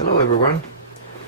Hello everyone.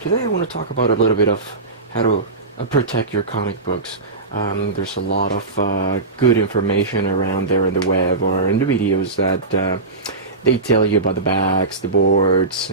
Today I want to talk about a little bit of how to protect your comic books. There's a lot of good information around there in the web or in the videos that they tell you about the backs, the boards,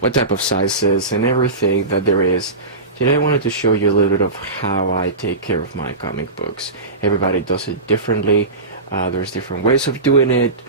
what type of sizes and everything that there is. Today I wanted to show you a little bit of how I take care of my comic books. Everybody does it differently. There's different ways of doing it.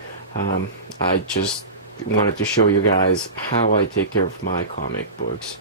I just wanted to show you guys how I take care of my comic books.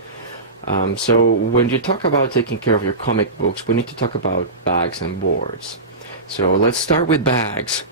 So when you talk about taking care of your comic books, we need to talk about bags and boards. So let's start with bags.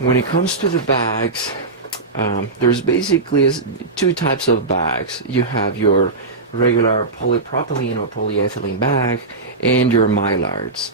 When it comes to the bags, there's basically two types of bags. You have your regular polypropylene or polyethylene bag and your Mylards.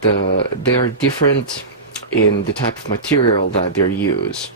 They are different in the type of material that they're used.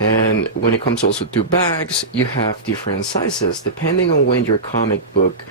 And when it comes also to bags, you have different sizes. Depending on when your comic book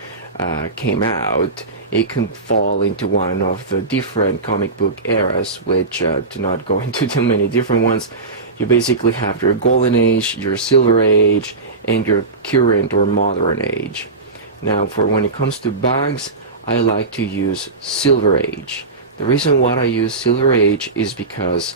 came out, it can fall into one of the different comic book eras, which to not go into too many different ones. You basically have your golden age, your silver age, and your current or modern age. Now for when it comes to bags, I like to use silver age. The reason why I use silver age is because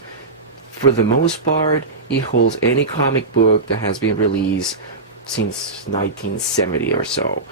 for the most part, it holds any comic book that has been released since 1970 or so.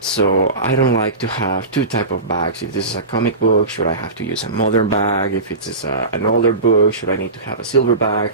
So I don't like to have two type of bags. If this is a comic book, should I have to use a modern bag? If it's an older book, should I need to have a silver bag?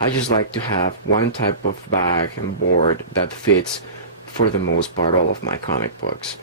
I just like to have one type of bag and board that fits, for the most part, all of my comic books.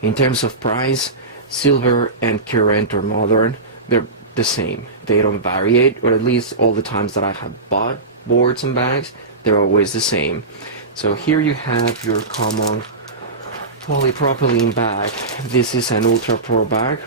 In terms of price, silver and current or modern, they're the same. They don't vary, or at least all the times that I have bought boards and bags, they're always the same. So here you have your common polypropylene bag. This is an Ultra Pro bag.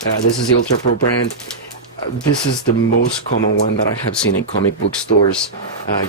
This is the Ultra Pro brand. This is the most common one that I have seen in comic book stores.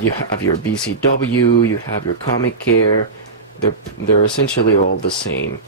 You have your BCW, you have your Comic Care. They're essentially all the same.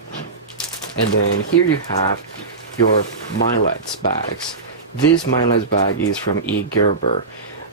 And then here you have your Mylights bags. This Mylights bag is from E. Gerber.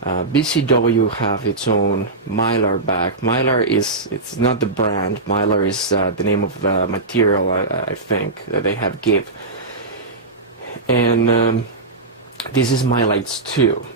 BCW have its own Mylar bag. Mylar it's not the brand. Mylar is the name of the material, I think, that they have give. And this is Mylights 2.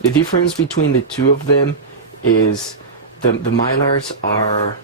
The difference between the two of them is the Mylars are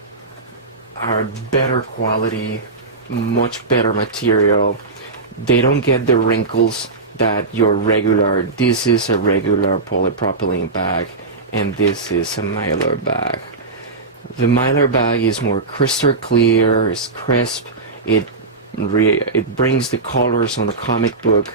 better quality, much better material. They don't get the wrinkles that your regular, this is a regular polypropylene bag and this is a Mylar bag. The Mylar bag is more crystal clear, it's crisp, it brings the colors on the comic book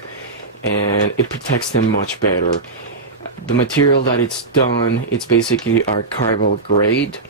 and it protects them much better. The material that it's done, it's basically archival grade.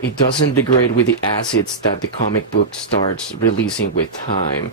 It doesn't degrade with the acids that the comic book starts releasing with time.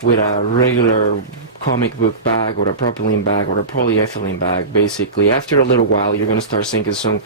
With a regular comic book bag or a propylene bag or a polyethylene bag, basically after a little while you're going to start seeing some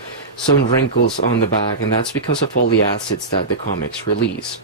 wrinkles on the bag, and that's because of all the acids that the comics release.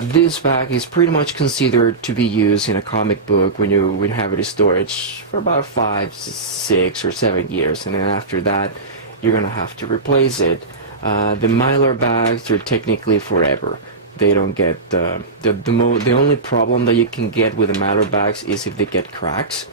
This bag is pretty much considered to be used in a comic book when you have it in storage for about 5, 6, or 7 years, and then after that you're going to have to replace it. The Mylar bags are technically forever. They don't get the only problem that you can get with the Mylar bags is if they get cracks.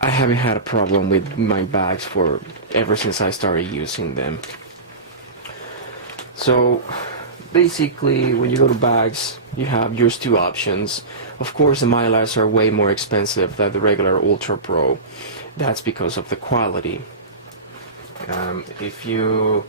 I haven't had a problem with my bags ever since I started using them. So basically, when you go to bags, you have your two options. Of course, the Mylars are way more expensive than the regular Ultra Pro. That's because of the quality. If you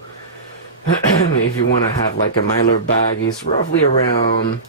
want to have like a Mylar bag, is roughly around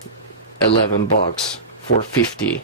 $11 for 50.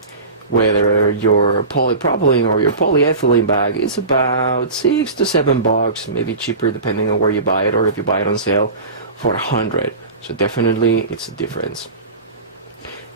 Whether your polypropylene or your polyethylene bag is about $6 to $7, maybe cheaper depending on where you buy it, or if you buy it on sale for 100. So definitely it's a difference.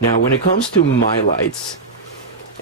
Now when it comes to Mylights,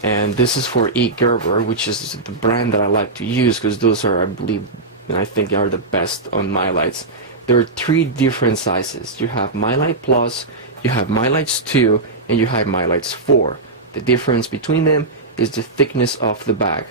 and this is for E. Gerber, which is the brand that I like to use because those are, I believe, and I think are the best on Mylights. There are 3 different sizes. You have Mylight Plus, you have Mylights 2, and you have Mylights 4. The difference between them is the thickness of the bag.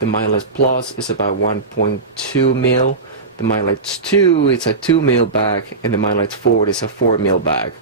The Mylight Plus is about 1.2 mil. The Mylight 2, it's a 2 mil bag, and the Mylight 4 is a 4 mil bag.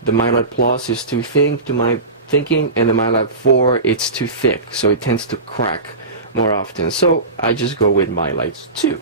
The Mylight Plus is too thin to my thinking, and the Mylight 4, it's too thick, so it tends to crack more often. So I just go with Mylight 2.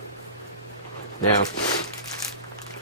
Now,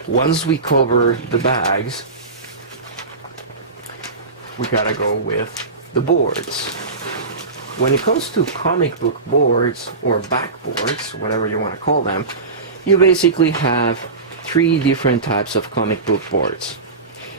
once we cover the bags, we gotta go with the boards. When it comes to comic book boards, or backboards, whatever you want to call them, you basically have 3 different types of comic book boards.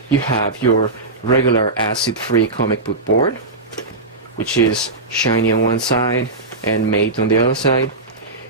You have your regular acid-free comic book board, which is shiny on one side and matte on the other side.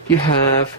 You have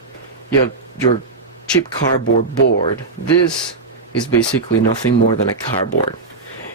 your cheap cardboard board. This is basically nothing more than a cardboard.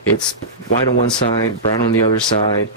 It's white on one side, brown on the other side.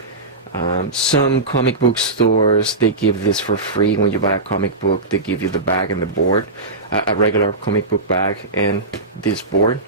Some comic book stores, they give this for free. When you buy a comic book, they give you the bag and the board, a regular comic book bag and this board.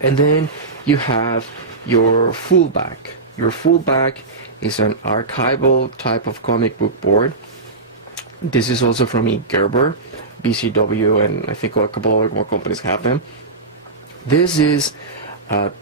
And then you have your full back. Your full back is an archival type of comic book board. This is also from E. Gerber, BCW, and I think a couple other more companies have them. This is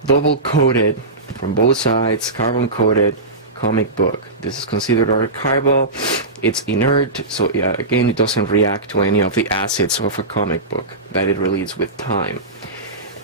double coated from both sides, carbon coated comic book. This is considered archival. It's inert, so again, it doesn't react to any of the acids of a comic book that it releases with time.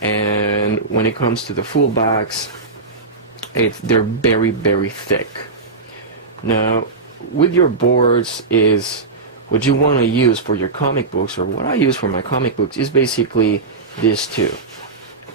And when it comes to the full backs, they're very, very thick. Now, with your boards is what you want to use for your comic books, or what I use for my comic books, is basically this too.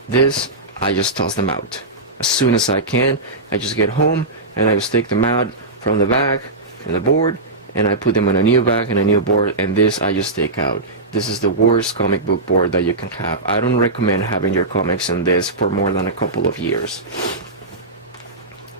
This, I just toss them out. As soon as I can, I just get home and I just take them out from the bag and the board, and I put them on a new bag and a new board, and this I just take out. This is the worst comic book board that you can have. I don't recommend having your comics in this for more than a couple of years.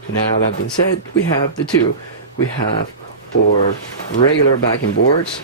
Now that being said, we have the two. We have our regular backing boards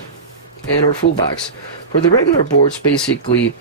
and our full backs. For the regular boards, basically,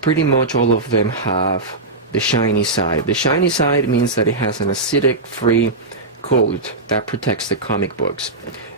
pretty much all of them have the shiny side. The shiny side means that it has an acidic-free coat that protects the comic books.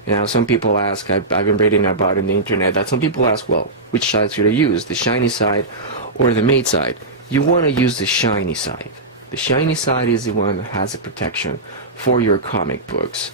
Now, some people ask, I've been reading about it on the internet, that some people ask, well, which side should I use, the shiny side or the matte side? You want to use the shiny side. The shiny side is the one that has the protection for your comic books.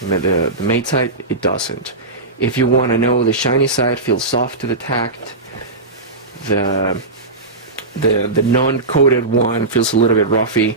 The matte side, it doesn't. If you want to know, the shiny side feels soft to the tact. The non-coated one feels a little bit roughy.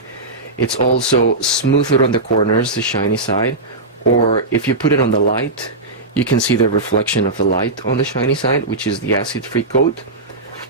It's also smoother on the corners, the shiny side. Or if you put it on the light, you can see the reflection of the light on the shiny side, which is the acid-free coat.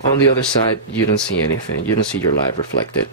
On the other side, you don't see anything. You don't see your light reflected.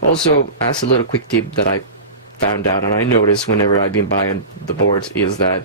Also, as a little quick tip that I found out and I noticed whenever I've been buying the boards, is that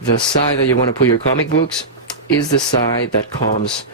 the side that you want to put your comic books is the side that comes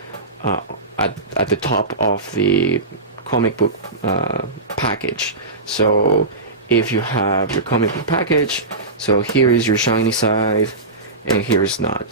at the top of the comic book package. So if you have your comic book package, so here is your shiny side and here is not.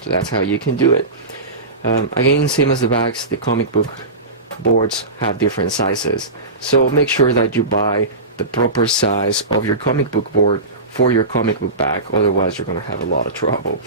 So that's how you can do it. Again, same as the backs, the comic book boards have different sizes. So make sure that you buy the proper size of your comic book board for your comic book bag, otherwise you're going to have a lot of trouble.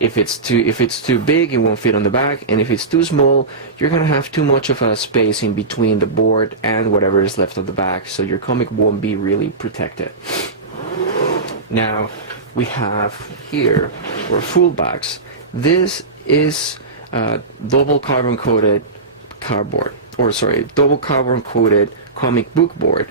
If it's too big, it won't fit on the back, and if it's too small, you're going to have too much of a space in between the board and whatever is left of the back, so your comic won't be really protected. Now, we have here our full backs. This is double carbon coated cardboard, or sorry, double carbon coated comic book board.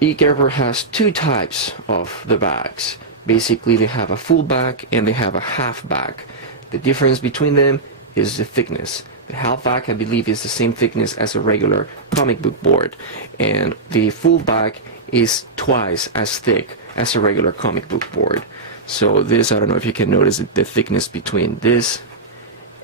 E. Gerber has 2 types of the bags. Basically, they have a full back and they have a half back. The difference between them is the thickness. The half back, I believe, is the same thickness as a regular comic book board, and the full back is twice as thick as a regular comic book board. So this, I don't know if you can notice the thickness between this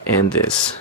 and this.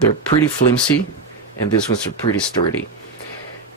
They're pretty flimsy, and these ones are pretty sturdy.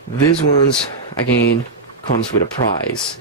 These ones, again, comes with a price.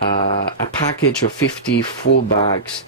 A package of 50 full bags,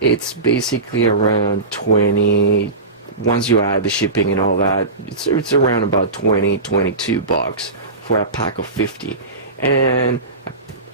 it's basically around 20, once you add the shipping and all that, it's around about 22 bucks for a pack of 50. And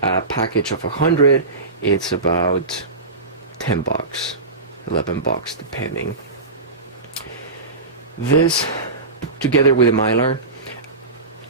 a package of 100, it's about $10, $11 depending. This, together with the Mylar,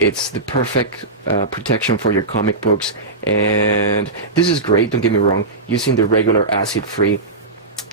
it's the perfect protection for your comic books, and this is great, don't get me wrong. Using the regular acid-free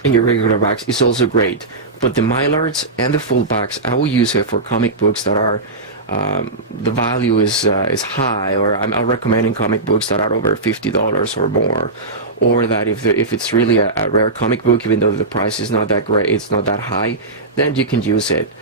in your regular bags is also great, but the Mylars and the full backs, I will use it for comic books that are the value is high, or I'm recommending comic books that are over $50 or more, or that if it's really a rare comic book, even though the price is not that great, it's not that high, then you can use it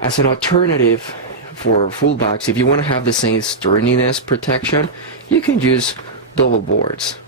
as an alternative. For full backs, if you want to have the same sturdiness protection, you can use double boards.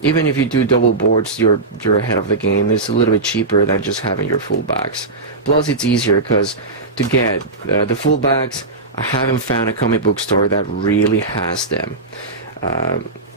Even if you do double boards, you're ahead of the game. It's a little bit cheaper than just having your full backs. Plus, it's easier because to get the full backs, I haven't found a comic book store that really has them.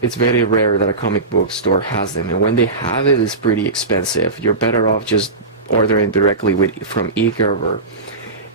It's very rare that a comic book store has them, and when they have it, it's pretty expensive. You're better off just ordering directly from eGarver.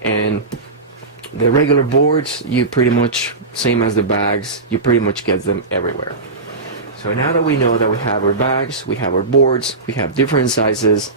And the regular boards, you pretty much, same as the bags, you pretty much get them everywhere. So now that we know that we have our bags, we have our boards, we have different sizes,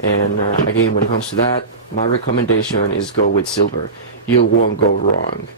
and again, when it comes to that, my recommendation is go with silver. You won't go wrong.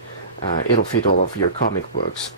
It'll fit all of your comic books.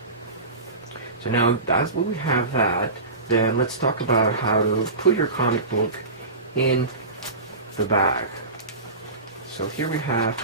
So now that's what we have that. Then let's talk about how to put your comic book in the bag. So here we have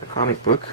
the comic book.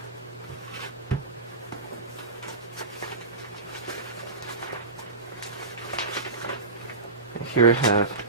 And here I have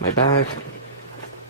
my bag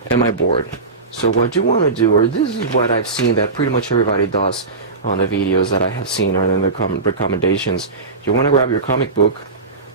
and my board. So what you want to do, or this is what I've seen that pretty much everybody does on the videos that I have seen or in the recommendations, you want to grab your comic book,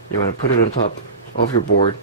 you want to put it on top of your board.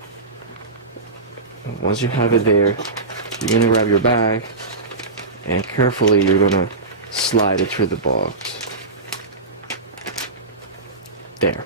And once you have it there, you're going to grab your bag and carefully you're going to slide it through the box. There.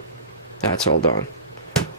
That's all done.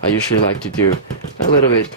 I usually like to do a little bit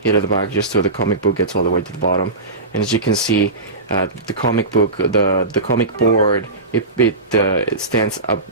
here at the back just so the comic book gets all the way to the bottom. And as you can see, the comic book, the comic board, it stands up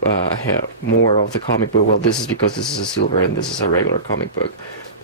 more of the comic book. Well, this is because this is a silver and this is a regular comic book.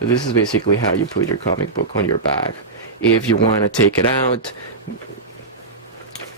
So this is basically how you put your comic book on your bag. If you want to take it out,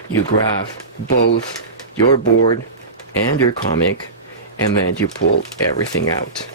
you grab both your board and your comic, and then you pull everything out.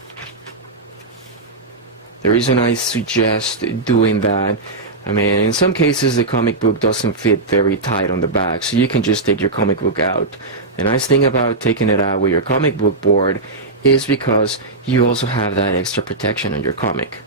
The reason I suggest doing that, I mean, in some cases the comic book doesn't fit very tight on the back, so you can just take your comic book out. The nice thing about taking it out with your comic book board is because you also have that extra protection on your comic.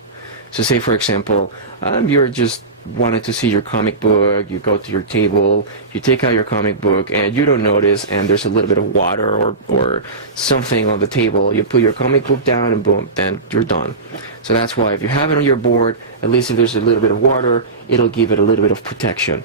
So say for example, you're just wanted to see your comic book, you go to your table, you take out your comic book and you don't notice and there's a little bit of water or something on the table, you put your comic book down and boom, then you're done. So that's why if you have it on your board, at least if there's a little bit of water, it'll give it a little bit of protection.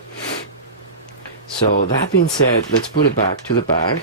So that being said, let's put it back to the bag.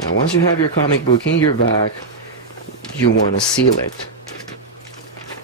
Now once you have your comic book in your bag, you want to seal it.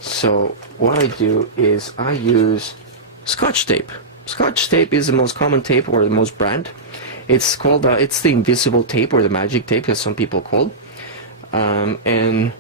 So what I do is I use Scotch tape. Scotch tape is the most common tape, or the most brand. It's called it's the invisible tape or the magic tape, as some people call. And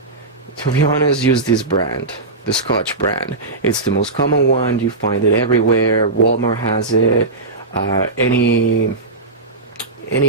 to be honest, use this brand, the Scotch brand. It's the most common one. You find it everywhere. Walmart has it. Any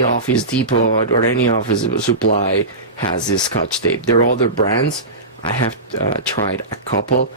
Office Depot or any office supply has this Scotch tape. There are other brands. I have tried a couple.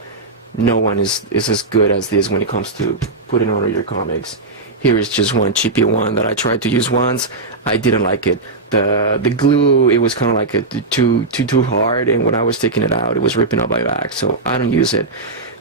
No one is as good as this when it comes to putting on your comics. Here is just one cheapy one that I tried to use once. I didn't like it. The glue, it was kind of like too hard, and when I was taking it out, it was ripping up my back, so I don't use it.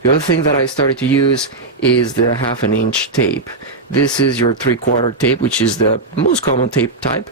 The other thing that I started to use is the 1/2 inch tape. This is your 3/4 tape, which is the most common tape type.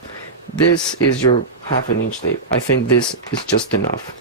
This is your 1/2 inch tape. I think this is just enough.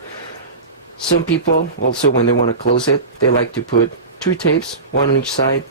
Some people also, when they want to close it, they like to put 2 tapes, 1 on each side.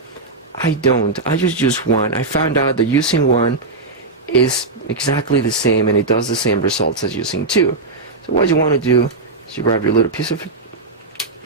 I don't. I just use one. I found out that using one is exactly the same, and it does the same results as using 2. So what you want to do is you grab your little piece of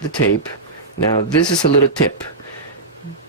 the tape. Now this is a little tip.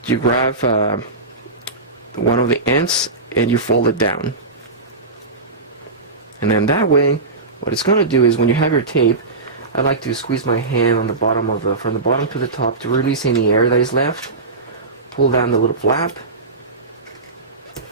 You grab one of the ends and you fold it down. And then that way, what it's going to do is when you have your tape, I like to squeeze my hand on the bottom from the bottom to the top to release any air that is left. Pull down the little flap,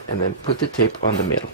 and then put the tape on the middle.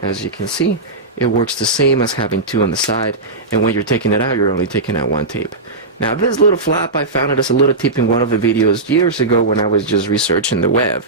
As you can see, it works the same as having two on the side, and when you're taking it out, you're only taking out one tape. Now this little flap, I found it as a little tip in one of the videos years ago when I was just researching the web.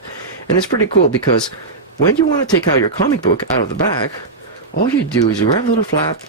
And it's pretty cool because when you want to take out your comic book out of the back, all you do is you grab a little flap,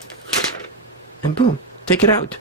and boom, take it out.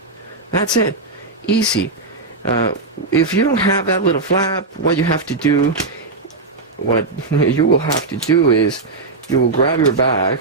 That's it. Easy. If you don't have that little flap, what you have to do, what you will have to do is you will grab your bag,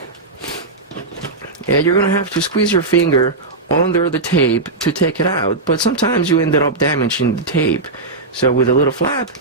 and you're going to have to squeeze your finger under the tape to take it out, but sometimes you ended up damaging the tape. So with a little flap,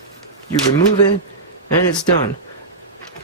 you remove it, and it's done.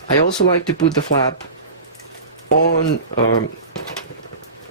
I also like to put the flap on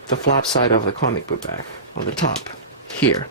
the flap side of the comic book bag, on the top, here.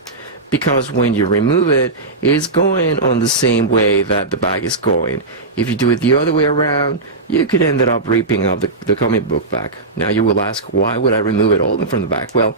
Because when you remove it, it's going on the same way that the bag is going. If you do it the other way around, you could end up ripping up the comic book back. Now you will ask, why would I remove it all from the back? Well,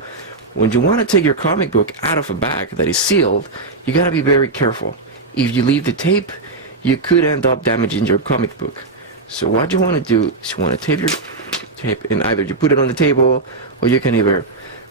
when you want to take your comic book out of a bag that is sealed, you gotta be very careful. If you leave the tape, you could end up damaging your comic book. So what you want to do is you want to tape your tape, and either you put it on the table, or you can either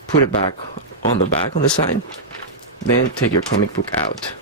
put it back on the back on the side, then take your comic book out.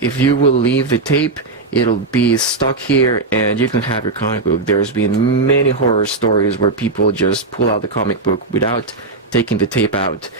If you will leave the tape, it'll be stuck here and you can have your comic book. There's been many horror stories where people just pull out the comic book without taking the tape out,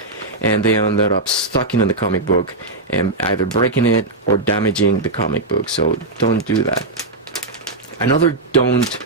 and they ended up stuck in the comic book and either breaking it or damaging the comic book. So don't do that. Another don't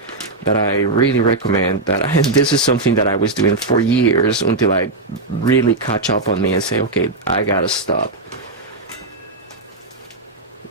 that I really recommend, and this is something that I was doing for years until I really catch up on me and say, okay, I gotta stop.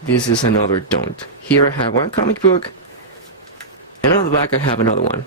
This is another don't. Here I have one comic book, and on the back I have another one.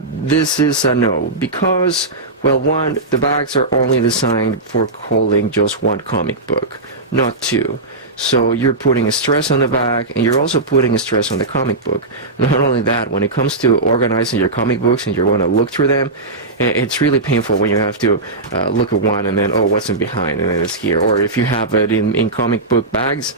This is a no, because, well, one, the bags are only designed for holding just one comic book, not two. So you're putting a stress on the bag, and you're also putting a stress on the comic book. Not only that, when it comes to organizing your comic books and you want to look through them, it's really painful when you have to look at one and then, oh, what's in behind, and then it's here. Or if you have it in comic book bags,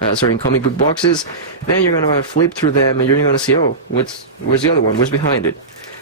in comic book boxes, then you're going to flip through them and you're going to see, oh, where's the other one? What's behind it?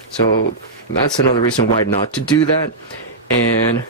So that's another reason why not to do that. And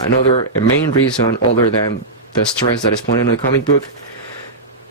another main reason, other than the stress that is put in the comic book,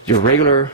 your regular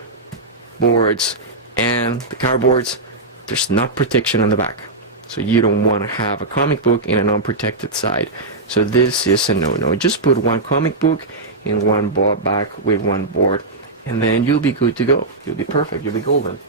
boards and the cardboards, there's not protection on the back. So you don't want to have a comic book in an unprotected side. So this is a no-no. Just put one comic book in one board back with one board, and then you'll be good to go. You'll be perfect. You'll be golden.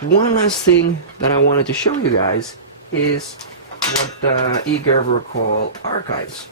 One last thing that I wanted to show you guys is what eGerber call archives.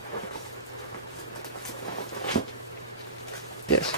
Yes.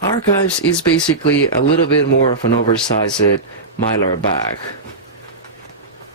Archives is basically a little bit more of an oversized Mylar bag.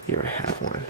Here I have one.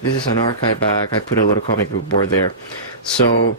This is an archive bag. I put a little comic book board there. So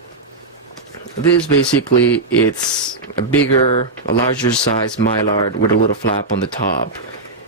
this basically, it's a larger size Mylar with a little flap on the top,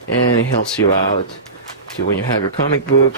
and it helps you out to, when you have your comic book,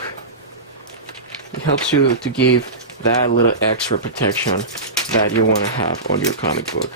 it helps you to give that little extra protection that you want to have on your comic book.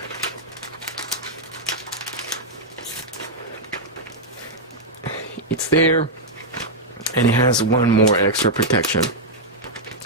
It's there, and it has one more extra protection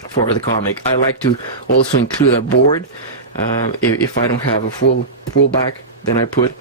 for the comic. I like to also include a board. If I don't have a full bag, then I put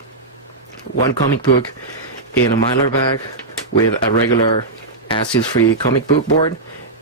one comic book in a Mylar bag with a regular acid-free comic book board,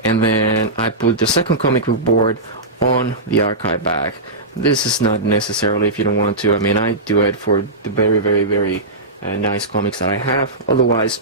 and then I put the second comic book board on the archive bag. This is not necessarily if you don't want to. I mean, I do it for the very, very, very nice comics that I have. Otherwise,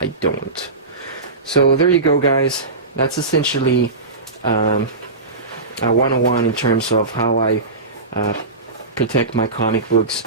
I don't. So there you go, guys. That's essentially a 101 in terms of how I protect my comic books.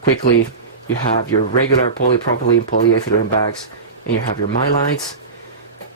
Quickly, you have your regular polypropylene polyethylene bags, and you have your Mylites.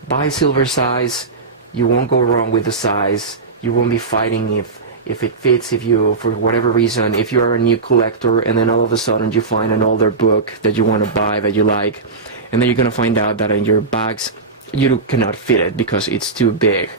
Buy silver size. You won't go wrong with the size. You won't be fighting if it fits, if you, for whatever reason, if you're a new collector and then all of a sudden you find an older book that you want to buy that you like, and then you're gonna find out that in your bags you cannot fit it because it's too big.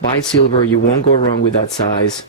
Buy silver, you won't go wrong with that size.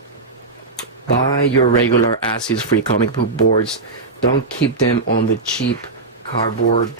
Buy your regular acid-free comic book boards. Don't keep them on the cheap cardboard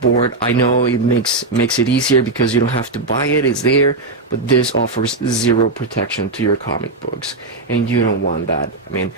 board. I know it makes it easier because you don't have to buy it, it's there, but this offers zero protection to your comic books, and you don't want that. I mean,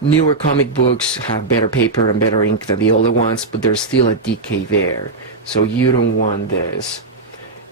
newer comic books have better paper and better ink than the older ones, but there's still a decay there, so you don't want this.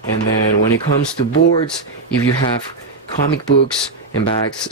And then when it comes to boards, if you have comic books and bags,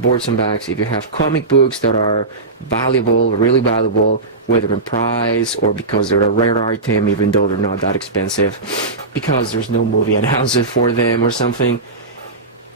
boards and bags, if you have comic books that are valuable, really valuable, whether in price or because they're a rare item, even though they're not that expensive, because there's no movie announced for them or something,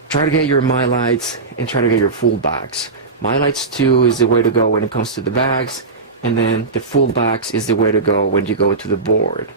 try to get your Mylights and try to get your full bags. Mylights 2 is the way to go when it comes to the bags, and then the full bags is the way to go when you go to the board.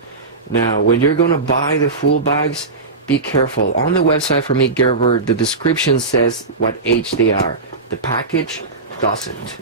Now, when you're gonna buy the full bags, be careful. On the website from Mick Gerber, the description says what age they are. The package doesn't.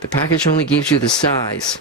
The package only gives you the size,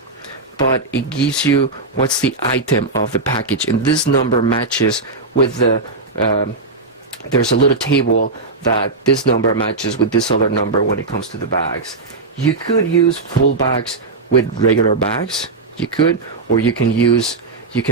but it gives you what's the item of the package, and this number matches with the there's a little table that this number matches with this other number when it comes to the bags. You could use full bags with regular bags, you could, or you can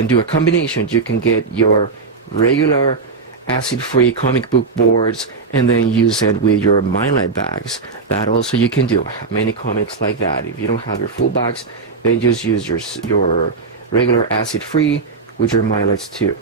do a combination. You can get your regular acid-free comic book boards and then use it with your Mylight bags. That also you can do. I have many comics like that. If you don't have your full bags, then just use your regular acid-free with your Mylights too.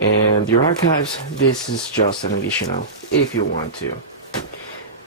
And your archives, this is just an additional if you want to.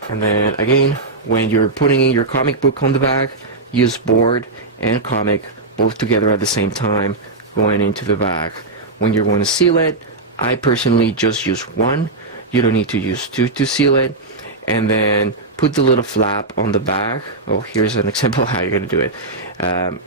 And then again, when you're putting in your comic book on the bag, use board and comic both together at the same time going into the bag. When you're going to seal it, I personally just use one. You don't need to use two to seal it. And then put the little flap on the bag. Oh, here's an example of how you're going to do it.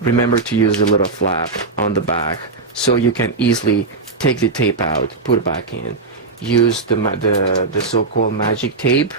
Remember to use the little flap on the bag so you can easily take the tape out, put it back in. Use the so-called magic tape.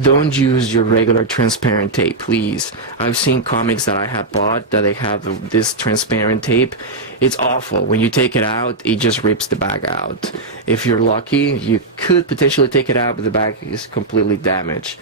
Don't use your regular transparent tape, please. I've seen comics that I have bought that they have this transparent tape. It's awful. When you take it out, it just rips the bag out. If you're lucky, you could potentially take it out, but the bag is completely damaged.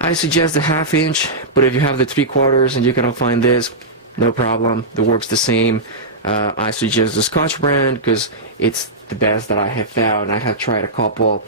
I suggest the 1/2 inch, but if you have the 3/4 and you cannot find this, no problem. It works the same. I suggest the Scotch brand because it's the best that I have found. I have tried a couple.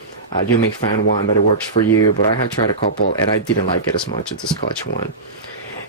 You may find one that it works for you, but I have tried a couple and I didn't like it as much as the Scotch one.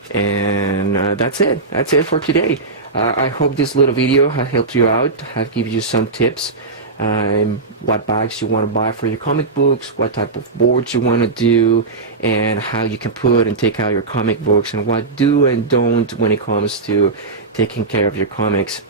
And that's it. That's it for today. I hope this little video has helped you out, have given you some tips. What bags you want to buy for your comic books, what type of boards you want to do, and how you can put and take out your comic books, and what do and don't when it comes to taking care of your comics.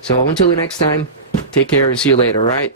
So until the next time, take care and see you later, right?